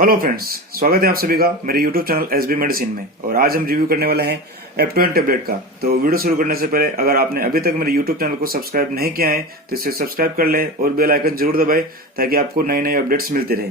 Hello friends, स्वागत है आप सभी का मेरे यूट्यूब चैनल sbmedicine में। और आज हम रिव्यू करने वाले हैं eptoin टेबलेट का। तो वीडियो शुरू करने से पहले अगर आपने अभी तक मेरे यूट्यूब चैनल को सब्सक्राइब नहीं किया है तो इसे सब्सक्राइब कर लें और बेल आइकन जरूर दबाएं ताकि आपको नए नए अपडेट्स मिलते रहे।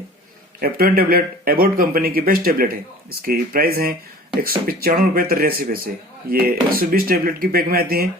eptoin टेबलेट एबोट कंपनी की बेस्ट टेबलेट है। इसकी प्राइस है 195 रुपए 83 पैसे। ये 120 टेबलेट की पैक में आती है।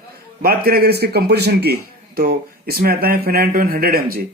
बात करें अगर इसके कंपोजिशन की तो इसमें आता है फेनाइटोइन 100 mg।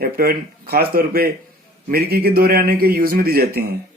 eptoin खास तौर पे मिर्गी के दौरे आने के यूज में दी जाती हैं।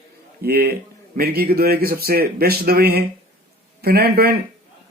ये मिर्गी के दौरे की सबसे बेस्ट दवाई है। फेनाइटोइन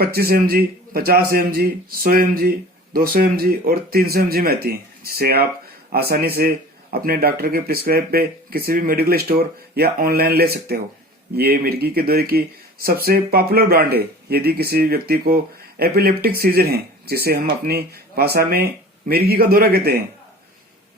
25 mg, 50 mg, 100 mg, 200 mg और 300 mg में आती है, जिसे आप आसानी से अपने डॉक्टर के प्रिस्क्राइब पे किसी भी मेडिकल स्टोर या ऑनलाइन ले सकते हो। ये मिर्गी के दौरे की सबसे पॉपुलर ब्रांड है। यदि किसी व्यक्ति को एपिलेप्टिक सीजर है, जिसे हम अपनी भाषा में मिर्गी का दौरा कहते हैं,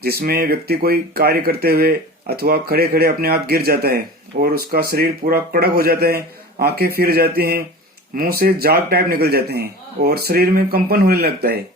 जिसमें व्यक्ति कोई कार्य करते हुए अथवा खड़े खड़े अपने आप गिर जाता है और उसका शरीर पूरा कड़क हो जाता है, आंखें फिर जाती हैं, मुंह से झाग टाइप निकल जाते हैं और शरीर में कंपन होने लगता है।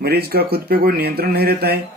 मरीज का खुद पे कोई नियंत्रण नहीं रहता है।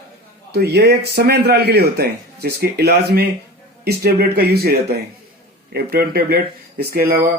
तो यह एक समय अंतराल के लिए होता है, जिसके इलाज में इस टेबलेट का यूज किया जाता है। eptoin टेबलेट इसके अलावा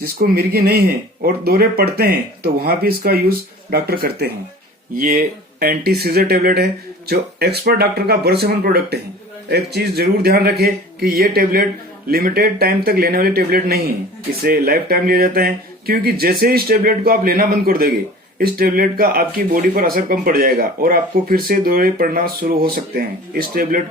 जिसको मिर्गी नहीं है और दौरे पड़ते हैं तो वहां भी इसका यूज डॉक्टर करते हैं। ये एंटी सीजर टेबलेट है जो एक्सपर्ट डॉक्टर का भरोसेमंद प्रोडक्ट है। एक चीज जरूर ध्यान रखें कि ये टेबलेट लिमिटेड टाइम तक लेने वाली टेबलेट नहीं है। इसे लाइफ टाइम लिया जाता है, क्योंकि जैसे इस टेबलेट को आप लेना बंद कर दोगे, इस टेबलेट का आपकी बॉडी पर असर कम पड़ जाएगा और आपको फिर से दौरे पड़ना शुरू हो सकते हैं। इस टेबलेट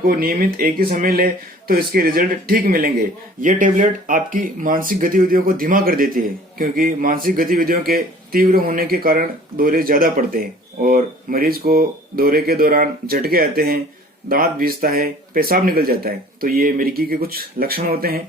को नियमित एक ही समय ले तो इसके रिजल्ट ठीक मिलेंगे। ये टेबलेट आपकी मानसिक गतिविधियों को धीमा कर देती है, क्योंकि मानसिक गतिविधियों के तीव्र होने के कारण दौरे ज्यादा पड़ते हैं और मरीज को दौरे के दौरान झटके आते हैं, दांत भीजता है, पेशाब निकल जाता है। तो ये मिर्गी के कुछ लक्षण होते हैं।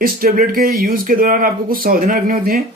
इस टेबलेट के यूज के दौरान आपको कुछ सावधानियां रखनी होती हैं।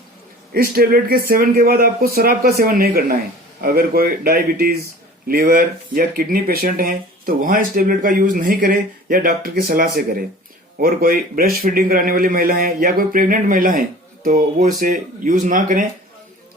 इस टेबलेट के सेवन के बाद आपको शराब का सेवन नहीं करना है। अगर कोई डायबिटीज, लीवर या किडनी पेशेंट है तो वहां इस टेबलेट का यूज नहीं करें या डॉक्टर की सलाह से करें। और कोई ब्रेस्ट फीडिंग कराने वाली महिला है या कोई प्रेग्नेंट महिला है तो वो इसे यूज ना करें।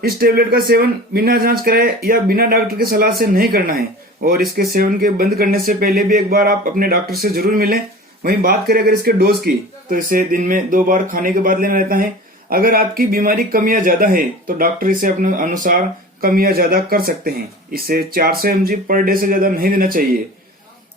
इस टेबलेट का सेवन बिना जांच कराए या बिना डॉक्टर की सलाह से नहीं करना है और इसके सेवन के बंद करने से पहले भी एक बार आप अपने डॉक्टर से जरूर मिलें। वहीं बात करें अगर इसके डोज की तो इसे दिन में 2 बार खाने के बाद लेना रहता है। अगर आपकी बीमारी कम या ज्यादा है तो डॉक्टर इसे अपने अनुसार कम या ज्यादा कर सकते हैं। इसे 400 mg पर डे से ज्यादा नहीं देना चाहिए।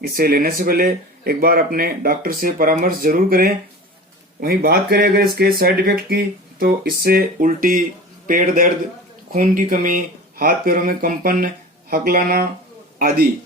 इसे लेने से पहले एक बार अपने डॉक्टर से परामर्श जरूर करें। वहीं बात करें अगर इसके साइड इफेक्ट की तो इससे उल्टी, पेट दर्द, खून की कमी, हाथ पैरों में कंपन, हकलाना आदि।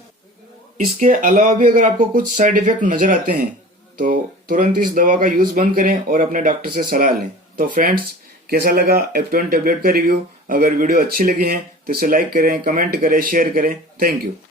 इसके अलावा भी अगर आपको कुछ साइड इफेक्ट नजर आते हैं तो तुरंत इस दवा का यूज बंद करें और अपने डॉक्टर से सलाह लें। तो फ्रेंड्स, कैसा लगा eptoin टेबलेट का रिव्यू? अगर वीडियो अच्छी लगी है तो इसे लाइक करें, कमेंट करें, शेयर करें। Thank you.